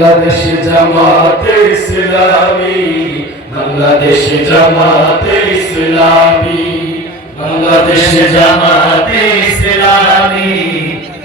বাংলাদেশ জামাতে ইসলামী, বাংলাদেশ জামাতে ইসলামী, বাংলাদেশ জামাতে ইসলামী,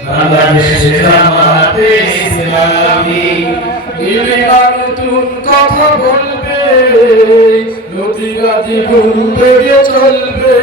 বাংলাদেশ জামাতে ইসলামী। নীলিমা নতুন কথা বলবে, নদীরা দ্বিগুণ বেগে চলবে।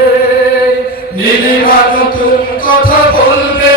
নীলিমা নতুন কথা বলবে,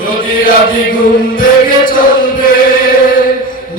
নদীরা দ্বিগুণ বেগে চলবে।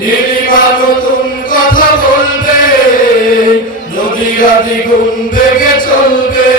নীলিমা নতুন কথা বলবে, নদীরা দ্বিগুণ বেগে চলবে।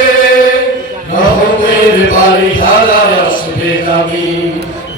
রহমের বাড়ি ধারায় আসবে নামি,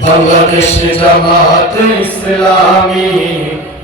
বাংলাদেশ জামাতে ইসলামী,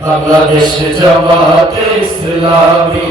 বাংলাদেশ জামাতে ইসলামী।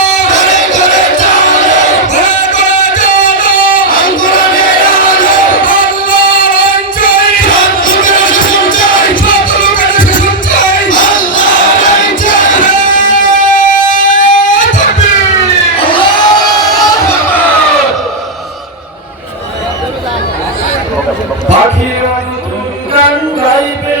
পাখিরা নতুন গান গাইবে,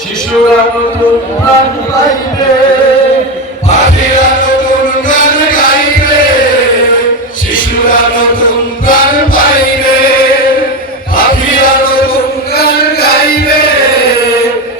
শিশুরা নতুন গান গাইবে। পাখিরা নতুন গান গাইবে, শিশুরা নতুন গান গাইবে। পাখিরা নতুন গান গাইবে,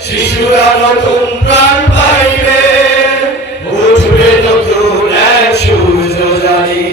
শিশুরা নতুন গান গাইবে। উঠবে নতুন এক সূর্য জানি,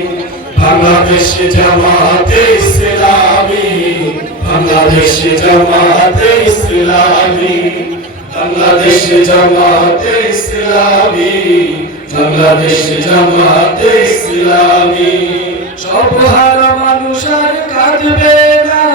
বাংলাদেশ জামাতে ইসলামী, বাংলাদেশ জামাতে ইসলামী, বাংলাদেশ জামাতে ইসলামী, বাংলাদেশ জামাতে ইসলামী। সর্বহারা মানুষ আর কাঁদবে না,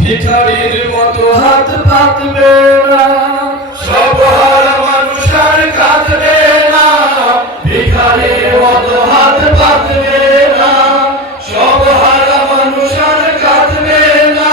ভিখারির মতো হাত পাতবে না। সর্বহারা মানুষ আর কাঁদবে না, ভিখারির মতো হাত পাতবে না। সর্বহারা মানুষ আর কাঁদবে না,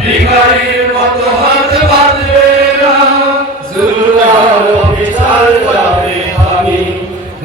ভিখারির মতো হাত পাতবে না। জুলুমের অবিচার যাবে থামি,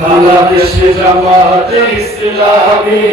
বাংলাদেশ জামাতে ইসলামী,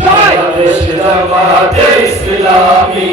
বাংলাদেশ জামাতে ইসলামী,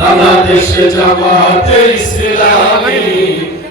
বাংলাদেশ জামাতে ইসলামী,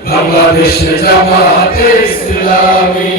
বাংলাদেশ জামাতে ইসলামী।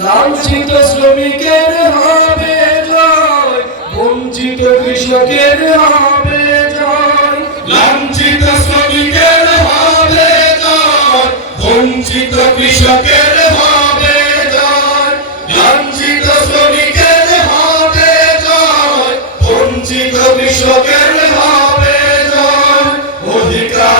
লাঞ্ছিত শ্রমিকের হবে জয়, বঞ্চিত কৃষকের হবে জয়। লাঞ্ছিত শ্রমিকের হবে জয়, বঞ্চিত কৃষকের হবে জয়। লাঞ্ছিত শ্রমিকের হবে জয়, বঞ্চিত কৃষকের